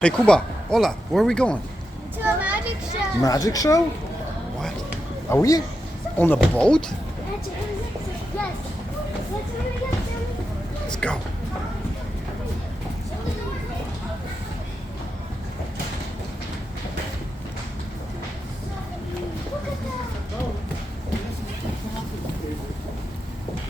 Hey Kuba, hola, where are we going? To a magic show. Magic show? What? Are we on a boat? Yes. Let's hurry up, Sammy. Let's go.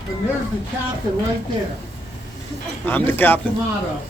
And there's the captain right there. I'm the This is captain. Tomato.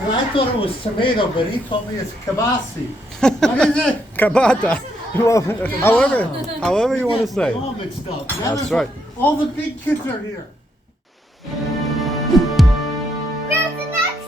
And I thought it was tomato, but he told me it's kibasi. What is it? Kabata. Well, however you want to say. All mixed up. That's right. All the big kids are here. Where's the next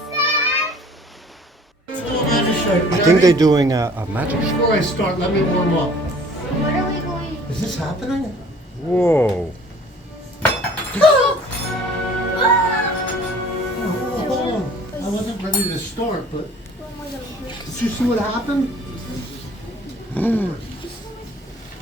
set? I think they're doing a magic show. Before I start, let me warm up. What are we going? Is this happening? Whoa. Oh, hold on. I wasn't ready to start, but did you see what happened?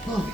Look.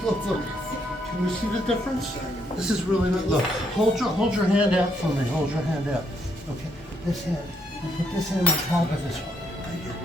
Can you see the difference? This is really not, look, hold your hand out for me. Hold your hand out. Okay, this hand. You put this hand on top of this one. Right here.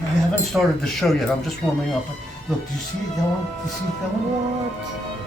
I haven't started the show yet. I'm just warming up. Look, do you see it going? Do you see it going? What?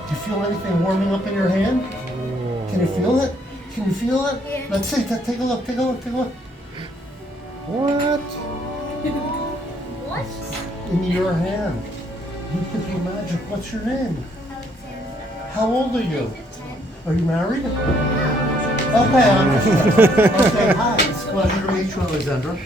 Do you feel anything warming up in your hand? Can you feel it? Can you feel it? Yeah. Let's see. Take a look. What? What? In your hand. You can do magic. What's your name? How old are you? Are you married? Okay, I'm okay, hi. It's a pleasure to meet you, Alexandra.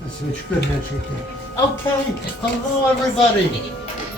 Nice to meet you. Good handshake. Okay, hello everybody.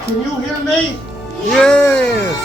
Can you hear me? Yes!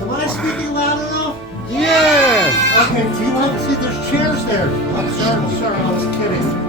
Am I speaking loud enough? Yes! Okay, do you want to see there's chairs there? I'm sorry, I was kidding.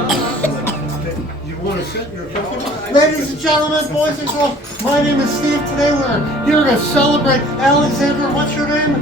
Okay, you want to sit? You're comfortable? Ladies and gentlemen, boys and girls, my name is Steve. Today we're here to celebrate Alexandra. What's your name?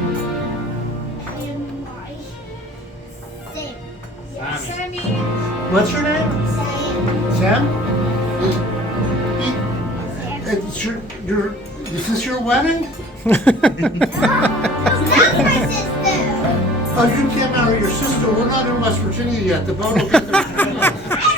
Sammy. What's your name? Sam. Sam? It's your, is this your wedding? That's my sister. Oh, you can't marry your sister. We're not in West Virginia yet. The boat will get there.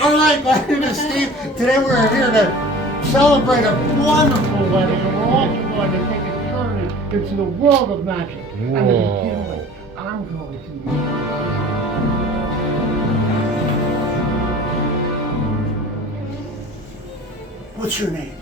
All right, my name is Steve. Today we're here to celebrate a wonderful wedding, and we're also going to take a journey into the world of magic. And to begin with, I'm going to What's your name?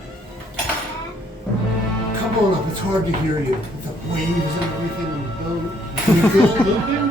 Come on up. It's hard to hear you. With the waves and everything and the boat. Can you feel it moving?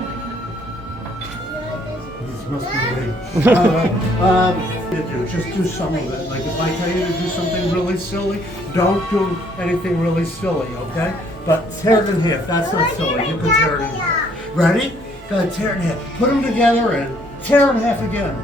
This must be great. Just do some of it. Like if I tell you to do something really silly, don't do anything really silly, okay? But tear it in half. That's not silly. You can tear it in half. Ready? Go ahead, tear it in half. Put them together and tear it in half again.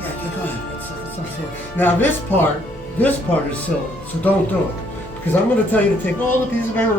Yeah, go ahead. It's not silly. Now this part is silly, so don't do it. Because I'm going to tell you to take all the pieces of paper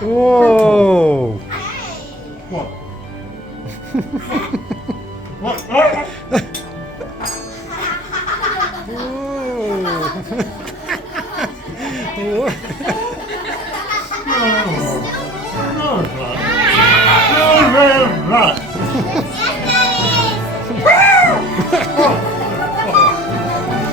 Whoa! What? What?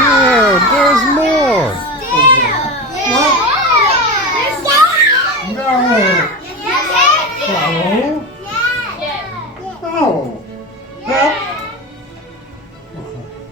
Oh, there's more! No.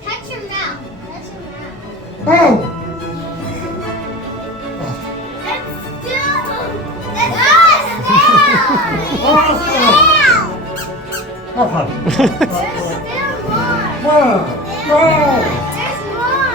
Touch your mouth. Touch your mouth. Oh. That's still. Okay. There's still Whoa! Whoa! There's more.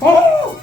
Oh!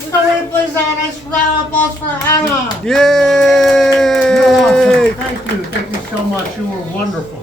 Somebody please have a nice round of applause for Anna. You're Yay! awesome. Thank you so much. You were wonderful.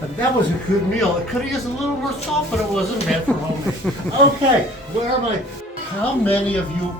And that was a good meal. It could have used a little more salt, but it wasn't bad for homemade. Okay, where am I? How many of you?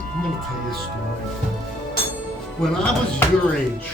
I'm going to tell you a story. When I was your age,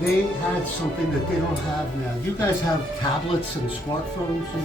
they had something that they don't have now. You guys have tablets and smartphones and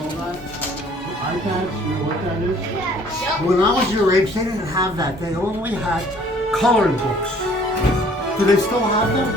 all that. iPads, you know what that is? When I was your age, they didn't have that. They only had coloring books. Do they still have them?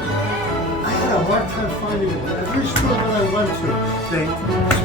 I had a hard time finding it. Every store that I went to, they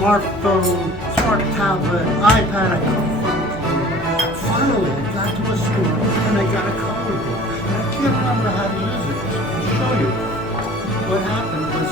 smartphone, smart tablet, iPad, I couldn't find it. Finally, I got to a store and I got a coloring book. And I can't remember how to use it. I'll show you. What happened was,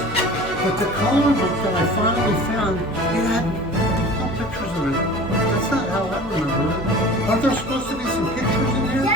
but the coloring book that I finally found, it had no pictures in it. That's not how I remember it. Aren't there supposed to be some pictures in here?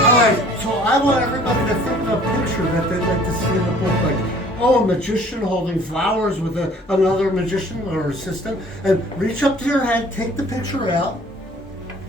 Alright, so I want everybody to think of a picture that they'd like to see in the book, like, oh, a magician holding flowers with another magician or assistant, and reach up to your head, take the picture out.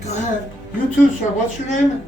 Go ahead. You too, sir. What's your name?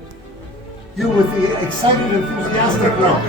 You with the excited, enthusiastic one.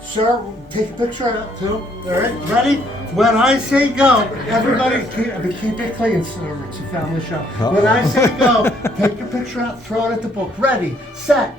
Sir, take a picture out too. All right, ready? When I say go, everybody keep it clean, sir. It's a family show. When I say go, take your picture out, throw it at the book. Ready, set,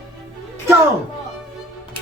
go!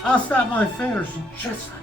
I'll snap my fingers just like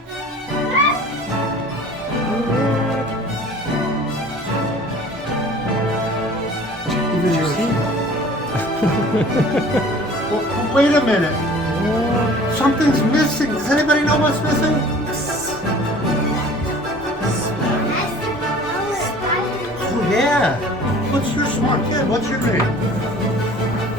even well, wait a minute. Something's missing. Does anybody know what's missing? Oh yeah. What's your smart kid? What's your name?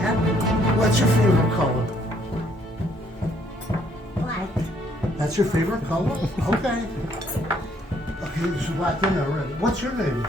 Yeah. What's your favorite color? Black. That's your favorite color? Okay. Okay, there's black in there already. What's your name?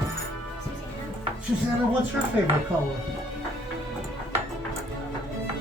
Susanna, what's your favorite color?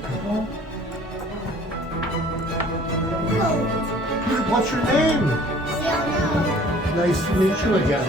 Purple? What's your name? Nice to meet you again.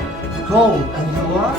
Gold. And you are?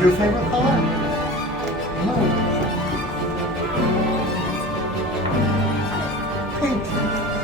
Your favorite color? Blue. Pink.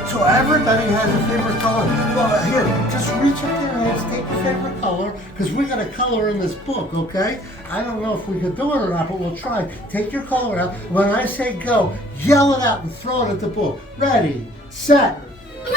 So everybody has a favorite color. Well, here, just reach up to your hands, take your favorite color, because we got to color in this book, okay? I don't know if we could do it or not, but we'll try. Take your color out. When I say go, yell it out and throw it at the book. Ready, set, Go!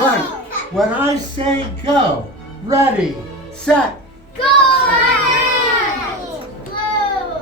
right. When I say go, ready, set, Go!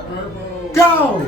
Blue. go!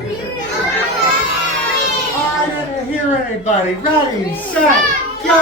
I didn't hear anybody. Ready, set, go!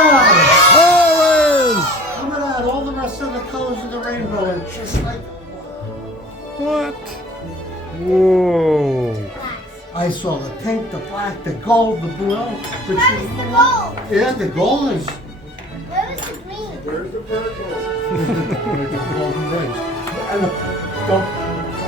Orange! I'm gonna add all the rest of the colors of the rainbow in, just like What? Whoa. I saw the pink, the black, the gold, the blue, the Where's the gold? Yeah, the gold is Where's the green? the golden rings. And don't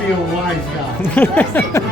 be a wise guy. Where's the green?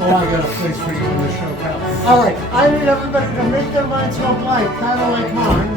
Oh, I got a place for you in the show, pal. All right, I need everybody to make their minds go blank, kind of like mine.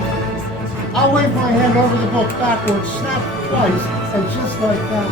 I'll wave my hand over the book backwards, snap twice, and just like that,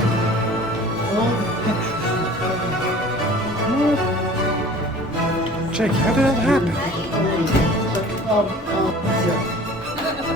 all the pictures. Jake, how did that happen? Yeah.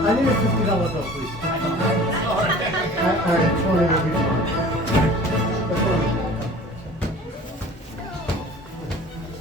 I need a $50 bill, please. All right, 20 will be fine.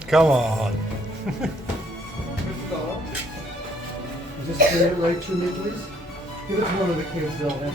Come on. Just bring it right to me, please. Give it to one of the kids, they'll have it.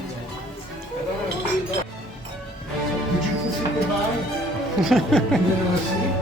Did you kiss it goodbye? You didn't receive?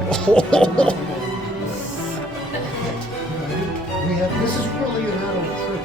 This is really an adult trip.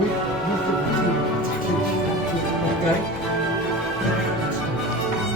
We could it's a kid's trip, okay?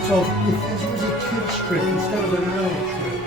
So if this was a kid's trip instead of an adult trip,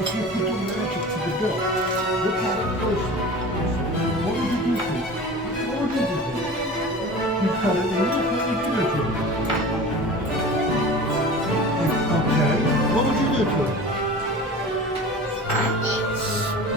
if you could do magic to the bill, look at it. cut it. What would you do to it? Okay. What would you do to it?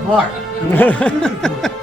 Smart. And what would you do to it?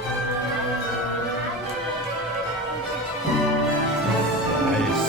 Nice.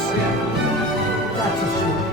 That's a smart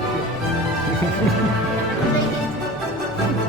kid.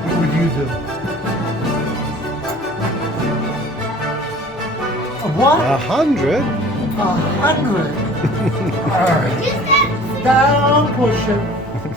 What would you do? A what? 100? 100. Alright. Down, push it.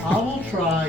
I will try.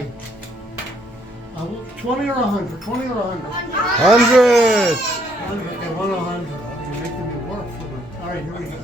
I will 20 or 100. 20 or 100. 100! 100. They want 100. You're making me work for them. Alright, here we go.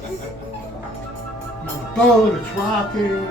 I'm on a boat, it's rocking.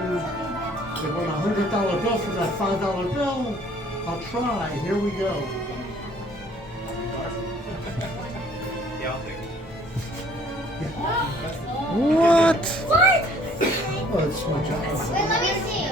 They want a $100 bill for that $5 bill. I'll try. Here we go. What? Oh, it's my job. Wait, let me see.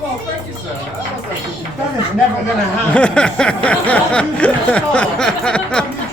Well, thank you, sir. That is never going to happen. What you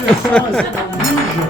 just saw is an illusion.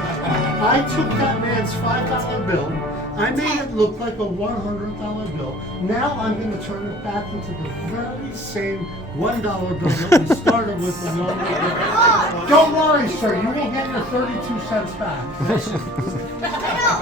I took that man's $5 bill. I made it look like a $100 bill. Now I'm going to turn it back into the very same $1 bill that we started with a moment ago. Don't worry, sir. You will get your 32 cents back.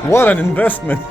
What an investment.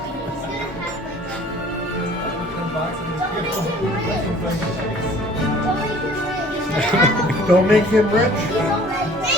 Don't make him rich.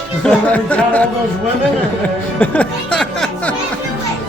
He's already got all those women.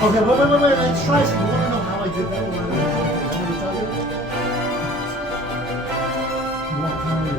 Okay, wait. Let's try some. You want to know how I did that? You want me to tell you? You want to tell me?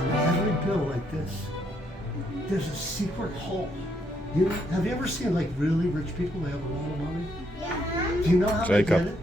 In every bill like this, there's a secret hole. Have you ever seen like really rich people? They have a lot of money. Do you know how Jacob. they get it?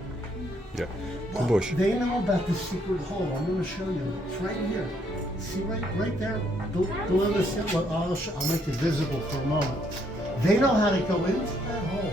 Yeah. Well, Bush. they know about the secret hole. I'm going to show you. It's right here. See right there, below the symbol. I'll make it visible for a moment. They know how to go into that hole,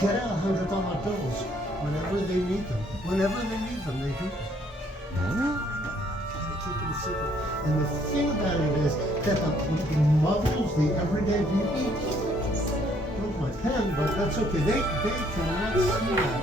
get out $100 bills whenever they need them. Whenever they need them, they do. They keep it a secret. And the thing about it is that the mothers, the everyday people, broke my pen, but that's okay. They cannot see that.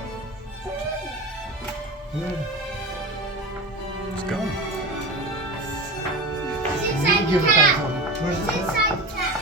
Yeah. It's gone. It's inside the Give it back cap. to them. Where's It's the cap? inside the cap.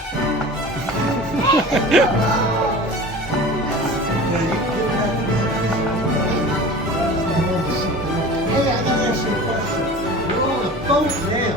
Hey, I gotta ask you a question. You're on a boat now.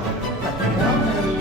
How many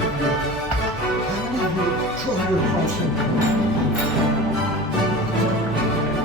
of you drove your crossing?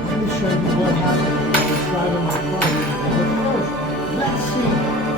Let me show you what happened when I was driving my car. But first, let's see.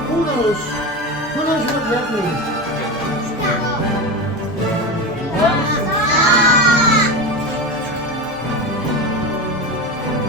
Who knows what red means?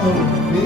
Oh, me?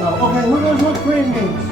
Oh, okay, who knows what green means?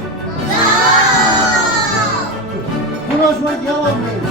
Who knows what yellow means?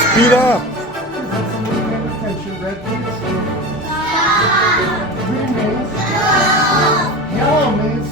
Speed up. Pay attention, red means? Green means? Yellow means?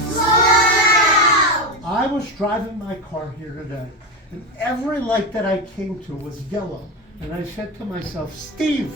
I was driving my car here today, and every light that I came to was yellow. And I said to myself, Steve,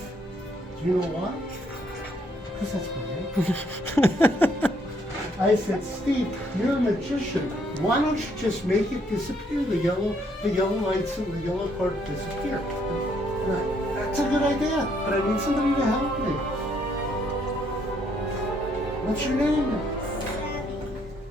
do you know why? Because that's my name. I said, Steve, you're a magician. Why don't you just make it disappear? The yellow lights and the yellow car disappear. That's a good idea, but I need somebody to help me. What's your name?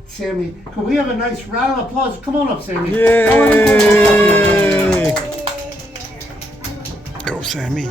Sammy. Can we have a nice round of applause? Come on up, Sammy. Yay! Go, Sammy.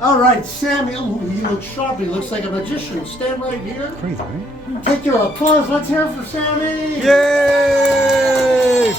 All right, Sammy. Oh, he looks sharp. He looks like a magician. Stand right here. Crazy, right? Take your applause. Let's hear it for Sammy. Yay!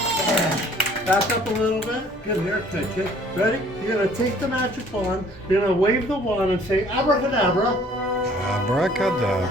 Back up a little bit. Good haircut, kid. Ready? You're going to take the magic wand. You're going to wave the wand and say, abracadabra. Abracadabra.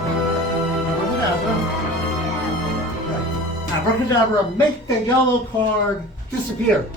Abracadabra. Right. Abracadabra. Make the yellow card disappear.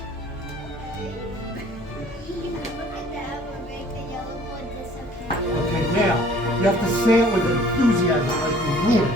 Okay, now, you have to say it with enthusiasm like you mean it.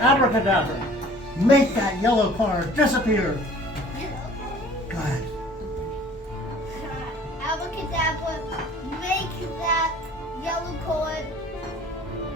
Abracadabra. Make that yellow card disappear.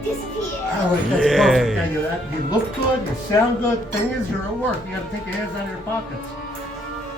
disappear. All right, that's Yay. perfect. Now you look good, you sound good. Thing is, you're at work. You gotta take your hands out of your pockets.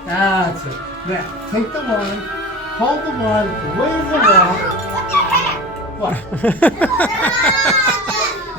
That's it. Now, take the wand, hold the wand, wave the wand. What?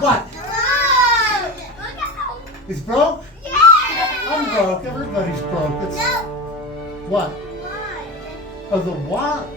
What? It's broke? I'm broke. Everybody's broke. It's what? Oh, the what?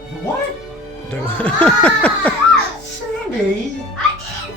The what? Sandy,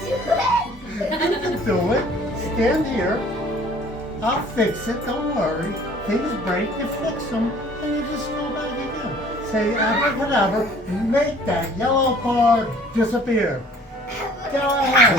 you can do it. Stand here. I'll fix it. Don't worry. Things break, you fix them, and you just go back again. Say abracadabra, make that yellow card disappear. Go ahead.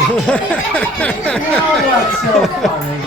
Now what's so funny?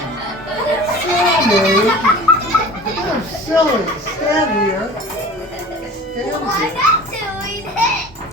Sandy, you're silly. Stand here. Stand here.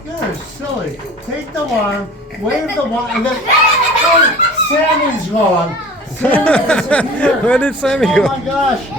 You're silly. Take the wand, wave the wand, and then oh, Sammy's gone. Sammy disappeared. Where did Sammy Oh go? my gosh. Oh,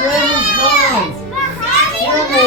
Sammy's gone. Sammy.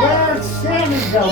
Where'd Sammy go?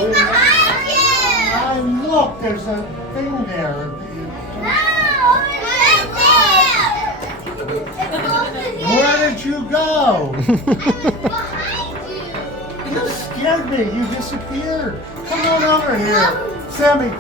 Look, there's a thing there. Where did you go? You scared me. You disappeared. Come on over here. Sammy,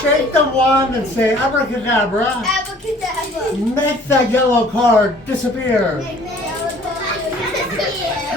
shake the wand and say abracadabra. Make that yellow card disappear.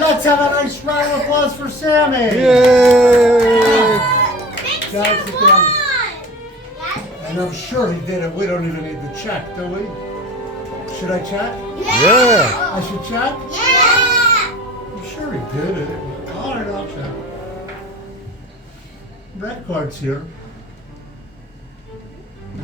Let's have a nice round of applause for Sammy. Yay! Guys, sit down. And I'm sure he did it. We don't even need to check, do we? Should I check? Yeah. I should check? I'm sure he did it. All right, I'll check. Red card's here.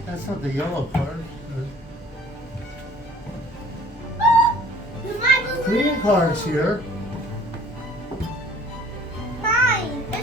That's not the yellow card. Green card's here.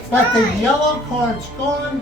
But the yellow card's gone.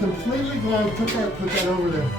Completely gone. Put that over there.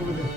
Over there.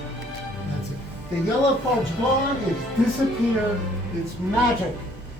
That's it. The yellow card's gone. It's disappeared. It's magic.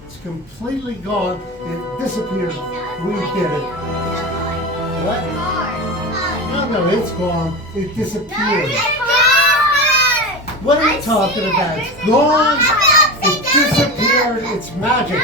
It's completely gone. It disappeared. We did it. What? No, it's gone. It disappeared. What are you talking about? It's gone. It disappeared. It's magic.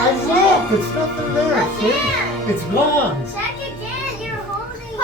I look. It's nothing there. See? It's gone. Check again. You're holding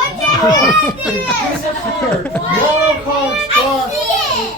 It disappeared. Yellow card's gone. it.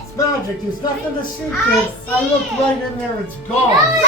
It's magic. There's nothing to see, I kid. see I looked it. right in there. It's gone. Let us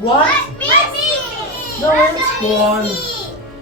What? see. No, it's gone.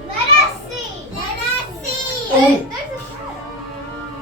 Let us see. Let us see. Oh. There's a shadow.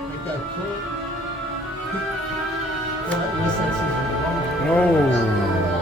I got cool. What? What's that scissors? No.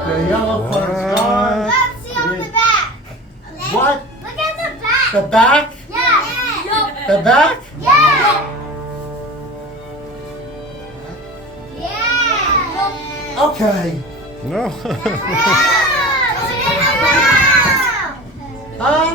The yellow card's gone. Let's see on the back. What? Look at the back. The back? Yeah. The back? Yeah. Yeah. Okay. No. Turn it around. Huh?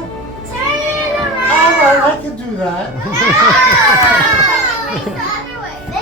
Turn it All around. right, I can do that.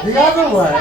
The other way?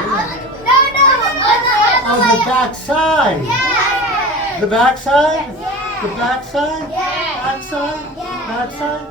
On the back side. Yeah. The back side? Yeah. The back side? Yeah. Back side? Yeah. Back side?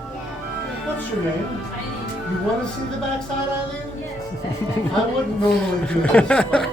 What's your name? You want to see the back side, Eileen? I wouldn't normally do this, but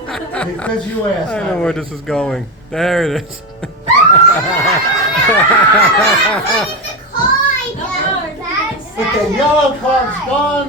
because you asked. I know where this is going. There it is. But the yellow card's gone.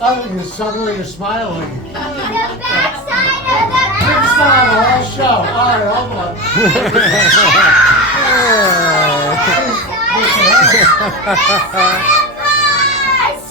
Oh, you're smiling. Big smile, all show. All right, hold on.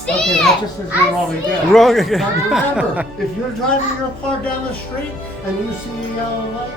Okay, that just says you're wrong again. Wrong again. Now remember, if you're driving your car down the street and you see a yellow light,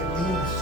it means.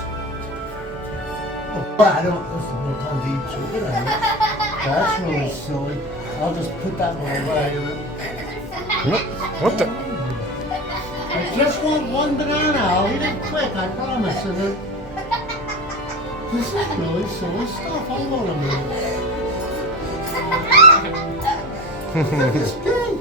Oh, I don't. That's no time to eat too. That's really silly. I'll just put that one away. And then, What the? I just want one banana. I'll eat it quick. I promise. And then, this is really silly stuff. Hold on a minute. Look at this thing.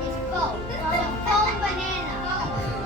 It's foam. It's a foam banana.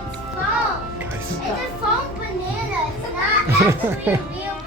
It's foam. Guys. It's a foam banana. It's not actually a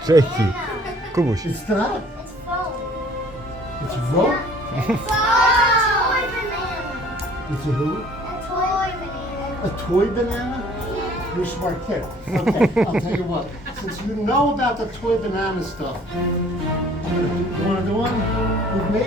Shaky. Kubuś. It's not. It's foam. It's rope. It's a toy banana. It's a who? A toy banana. A toy banana? You're a smart kid. Okay, I'll tell you what. Since you know about the toy banana stuff, you want to do one with me?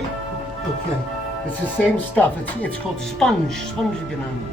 Okay. It's the same stuff. It's called spongy banana.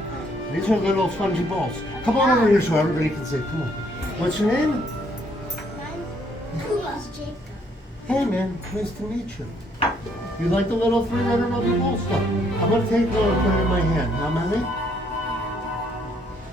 These are little spongy balls. Come on over here so everybody can see. Come on. What's your name? Mine's Jacob. Hey man, nice to meet you. You like the little three-letter rubber balls? Look, I'm gonna take one and put it in my hand. How many?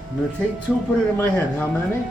I'm gonna take two, put it in my hand. How many?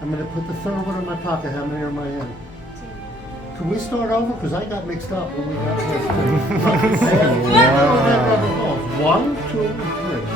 I'm gonna put the third one in my pocket. How many are in my hand? Can we start over? Because I got mixed up when we got this thing. I have three little red rubber balls. 1, 2, and 3,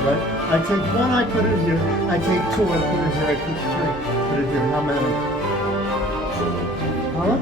right? I take one, I put it here. I take two, I put it here. I keep three, put it here. How many? Huh?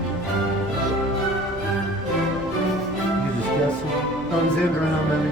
You just guessing? Alexandra, how many?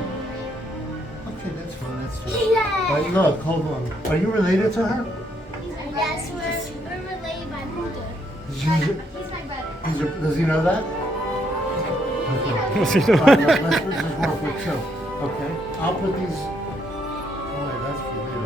Okay, that's fine. That's fine. Yeah. Right, look, hold on. Are you related to her? Yes, we're related by Buddha. She's- He's my brother. Does he know that? Okay. All right, let's just work with two. Okay, I'll put these. Boy, that's for you.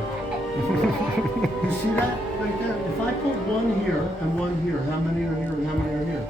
You see that right there? If I put one here and one here, how many are here and how many are here?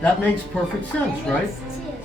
That makes perfect sense, right?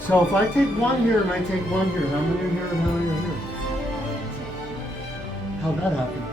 So if I take one here and I take one here, how many are here and how many are here? How'd that happen?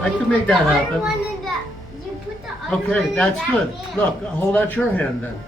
I could make that happen. You put the other one Okay, in that's that good. hand. Look, hold out your hand then.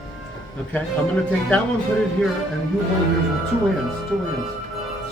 Okay, I'm gonna take that one, put it here, and you hold yours with two hands, two hands,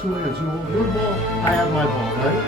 two hands. You hold your ball, I have my ball, right?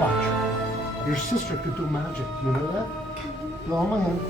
Watch. Your sister could do magic, you know that? Blow on my hand.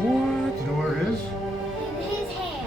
What? You know where it is? In his hand.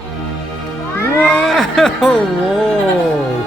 Whoa!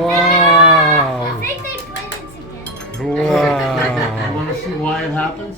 Wow! I think they blended together. You Wow! wanna see why it happens?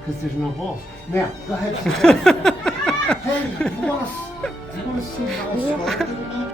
Because there's no balls. Now, go ahead. Hey, you wanna see how I started doing that?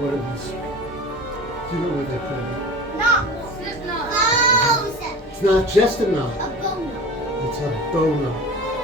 What are these? Do you know what they're called? No, it's not. It's not just a knot. A bone knot. It's a bow knot.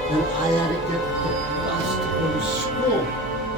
And I had to get the bus to go to school.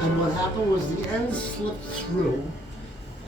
And what happened was the end slipped through,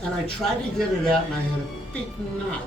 and I tried to get it out, and I had a big knot.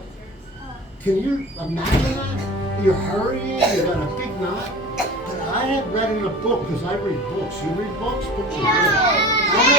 Can you imagine that? You're hurrying, you got a big knot. But I had read in a book, because I read books. You read books? Books are good. I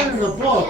read in a book,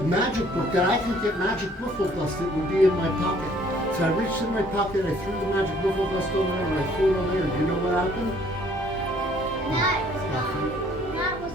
a magic book, that I could get magic wiffle dust that would be in my pocket. So I reached in my pocket, I threw the magic wiffle dust over there, and I threw it on there. Do you know what happened?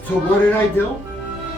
So what did I do?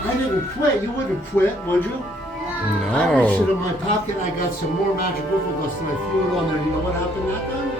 I didn't quit. You wouldn't quit, would you? I reached into No! my pocket, I got some more magic wiffle dust, and I threw it on there. You know what happened that time?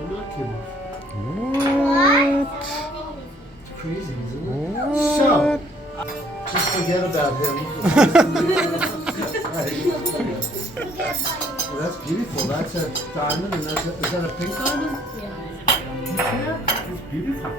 I'm not kidding. What? It's crazy, isn't it? So, just forget about him. Well, that's beautiful. That's a diamond, and is that a pink diamond? Yeah. You see that? It's beautiful.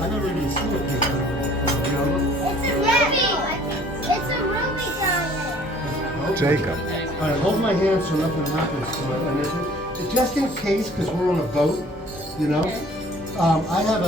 I never even seen a pink diamond. You know? It's a ruby diamond. Jacob. All right, hold my hand so nothing happens to it. And just in case, because we're on a boat, you know, I have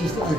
just like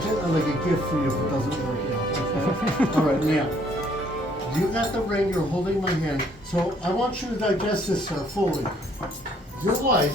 a gift for you if it doesn't work out. Okay? All right, now, you got the ring. You're holding my hand. So I want you to digest this, sir, fully. Your wife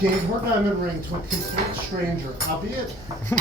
gave her diamond ring to a complete stranger, albeit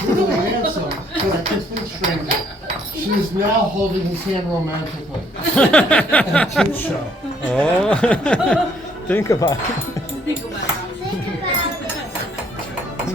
really handsome, but a complete stranger. She is now holding his hand romantically at a kid show. Oh! Think about it. Think about it.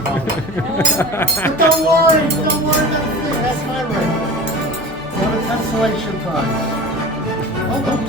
But don't worry about the thing. That's my ring. Have a consolation prize. Hold on.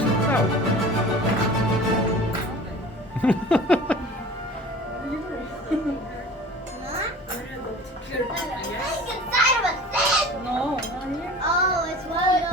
No, not here. Oh, it's one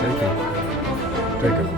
Jacob. Jacob.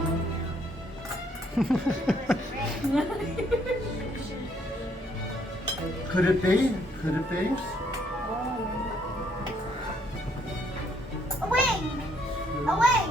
Could it be? Could it be? A wing. A wing.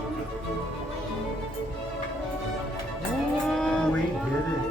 We did it.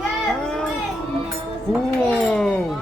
Yeah, it was a wing. Whoa.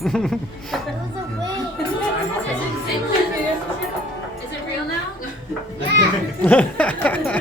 It was a wing. Is it real now?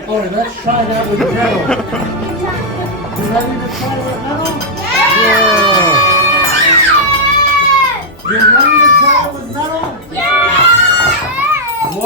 Oh, let's try that with metal. You ready to try with metal? Yeah. You ready to try it with metal? Yeah! 1,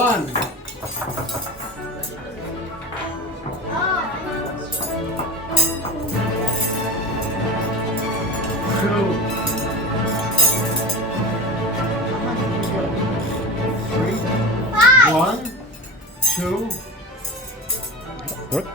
1, 2. What?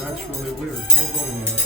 That's really weird. Hold on a minute.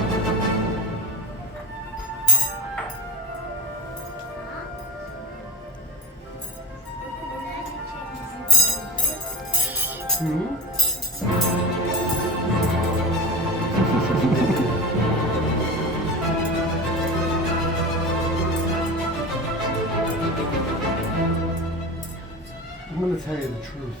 I'm going to tell you the truth.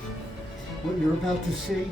What you're about to see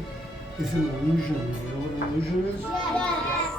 is an illusion. You know what an illusion is? Yes.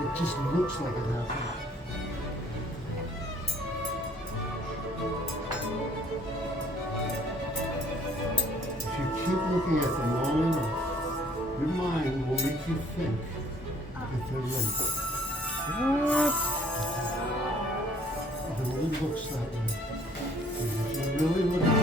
It just looks like it happened. If you keep looking at them long enough, your mind will make you think that they're late. It really looks that way. If you really look at them,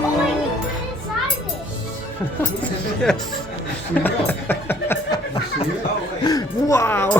Oh, wait, you put inside this. Yes. see it? You see it? Wow.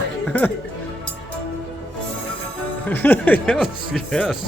Yes, yes.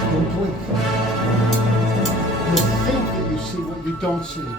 Don't blink. You think that you see what you don't see,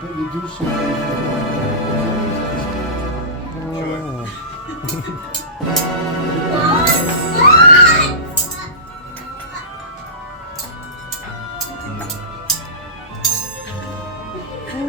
but you do see what you don't.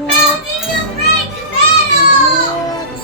How did you break the panels?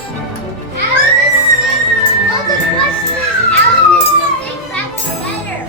How did this stick? Well, the question is, how did this stick back together?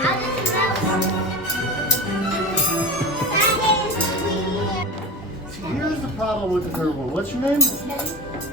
How did the metal? See, here's the problem with the third one. What's your name?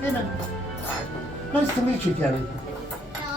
Kenny. Nice to meet you, Kenny. No,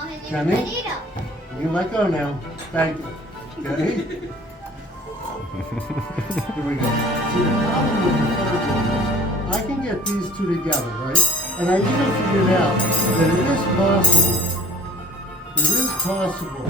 his name Kenny? is Benito. You let go now. Thank you. Kenny? Here we go. See, the problem with the third one is I can get these two together, right? And I even figured out that it is possible. It is possible.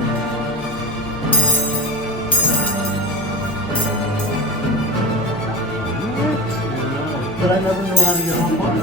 But I never know how to get home on it.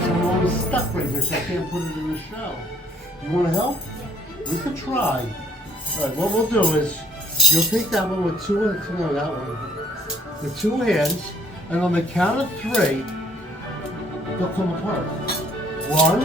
So I'm always stuck right here, so I can't put it in the shell. You want to help? We could try. All right, what we'll do is you'll take that one with two hands, no, that one, with two hands, and on the count of 3, they'll come apart. 1,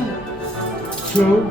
2,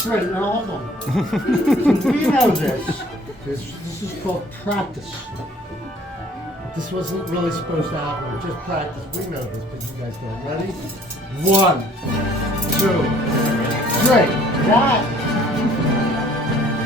3. Now hold on. So we know this. This is called practice. This wasn't really supposed to happen, just practice. We know this, but you guys don't. Ready? 1, 2, 3. That.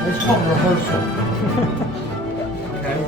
It's called rehearsal. Okay?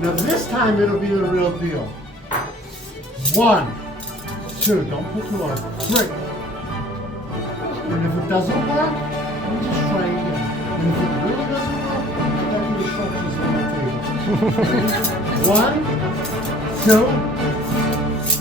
Now this time it'll be the real deal. 1, 2. Don't put too hard. 3. And if it doesn't work, we just try again. And if it really doesn't work, I got the instructions on my table. 1, 2.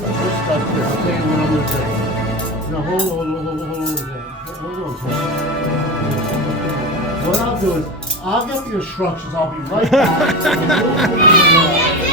We're stuck here. I'll tell you what I'm going to say. Now hold on. What I'll do is, I'll get the instructions. I'll be right back. And you'll put it in there.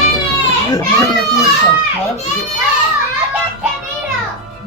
You're gonna get the instructions, huh?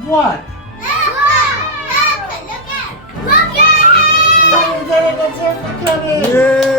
What? Yay!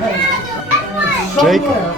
Jake? Somewhere,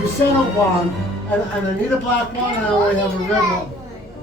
you said a one, and I need a black one, and I only have a red one.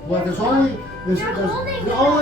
Well, there's only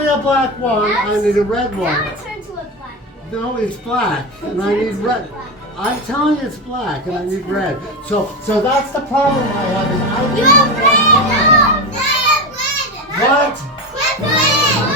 a black one. I need a red Now one. it turned to a black one. No, it's black, and I need red. I'm telling you, it's black, and I need red. So that's the problem I have. Is I You need have a red! black one. What? Quit playing!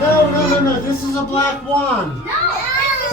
No. This is a black one. No, if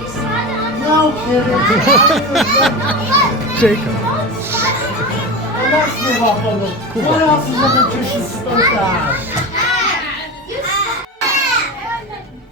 you slide it on No kidding. Jacob. Don't slide it on Well, let's give up on this. What else is a magician supposed to have?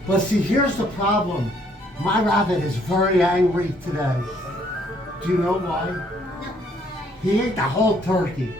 But see, here's the problem. My rabbit is very angry today. Do you know why? He ate the whole turkey.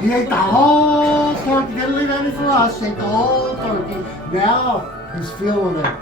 He ate the whole turkey. Didn't leave any for us. Ate the whole turkey. Now he's feeling it.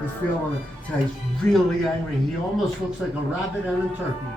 He's feeling it. So he's really angry. He almost looks like a rabbit and a turkey.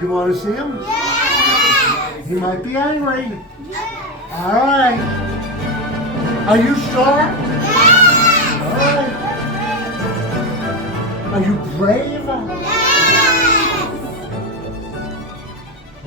You want to see him? He might be angry. All right. Are you sure? All right. Are you brave? I'm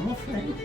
afraid.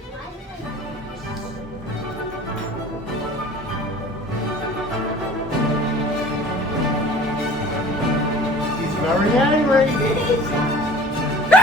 He's very angry. It is.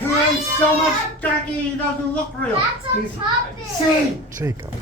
He ate so much turkey he doesn't look real. That's a He's- puppet. See? Jacob.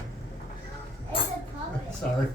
It's a puppet. Sorry.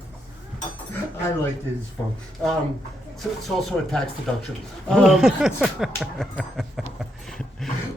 I liked it. It's fun. It's also a tax deduction. Show us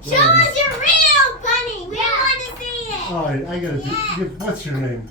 your real bunny. We want to see it. All right, I gotta do. What's your name?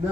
No.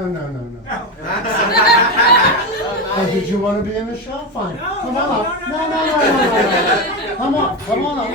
Oh, did you want to be in the show? Fine. Come on up. No. Come on up. Come on. I'll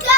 go.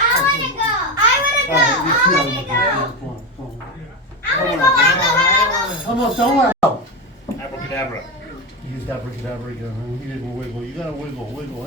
I want to go. Come on, don't worry. Abracadabra. You used abracadabra again. He didn't wiggle. You gotta wiggle. Wiggle.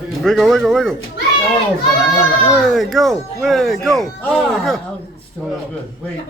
Oh, it still is good. Wait.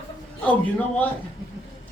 Oh, you know what?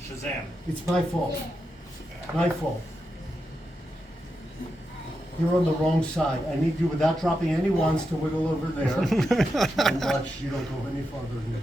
Shazam. It's my fault. My fault. You're on the wrong side. I need you, without dropping any ones, to wiggle over there. And watch you don't go any farther than here.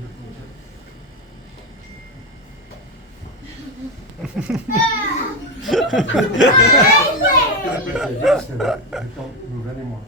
Don't move anymore.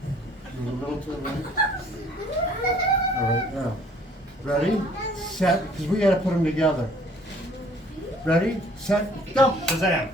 Move a little to the right. All right, now. Ready? Set, because we gotta put them together. Ready? Set, go! Shazam.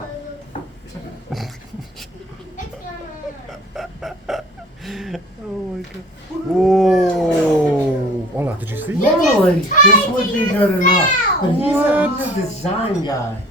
Whoa. Ola, did you see? Normally, this would be good enough, but he's a design guy.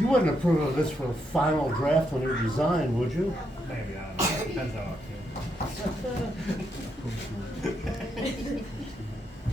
You wouldn't approve of this for a final draft on your design, would you? Maybe, I don't know. Depends on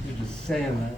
You're just saying that.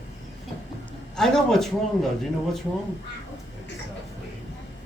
I know what's wrong, though. Do you know what's wrong? it's free.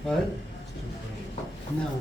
What? It's too free. No.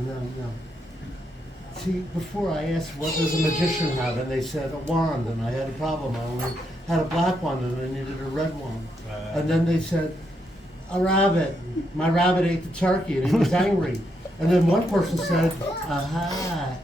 See, before I asked what does a magician have, and they said a wand, and I had a problem. I only had a black one, and I needed a red one. And then they said, a rabbit. My rabbit ate the turkey, and he was angry. And then one person said, a hat.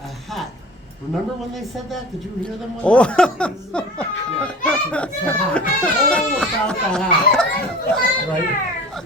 A hat. Remember when they said that? Did you hear them? When Oh. yeah, it's the hat. It's all about the hat. Right?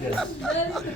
Yes.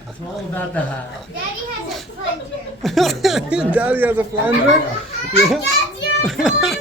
It's all about the hat. Daddy has a plunger. Daddy has a flanger? That's your toilet.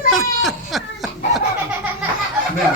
Now,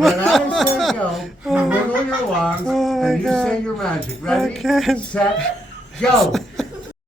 when I say go, you wiggle your wands and you say your magic. Ready, set, go.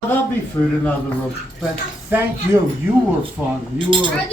There'll be food in another room, but thank you. You were fun. You were a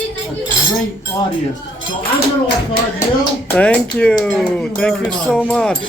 great audience. So I'm going to applaud you. Thank you. Thank Thank you you very so much.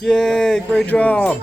Yay, great job.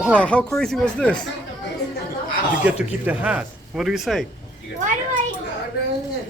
Wow, how crazy was this? You get to keep the hat. What do you say? Why do I?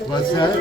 What's that?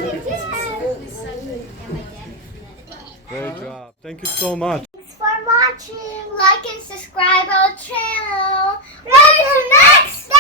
Great job. Thank you so much. Thanks for watching. Like and subscribe our channel. What's next?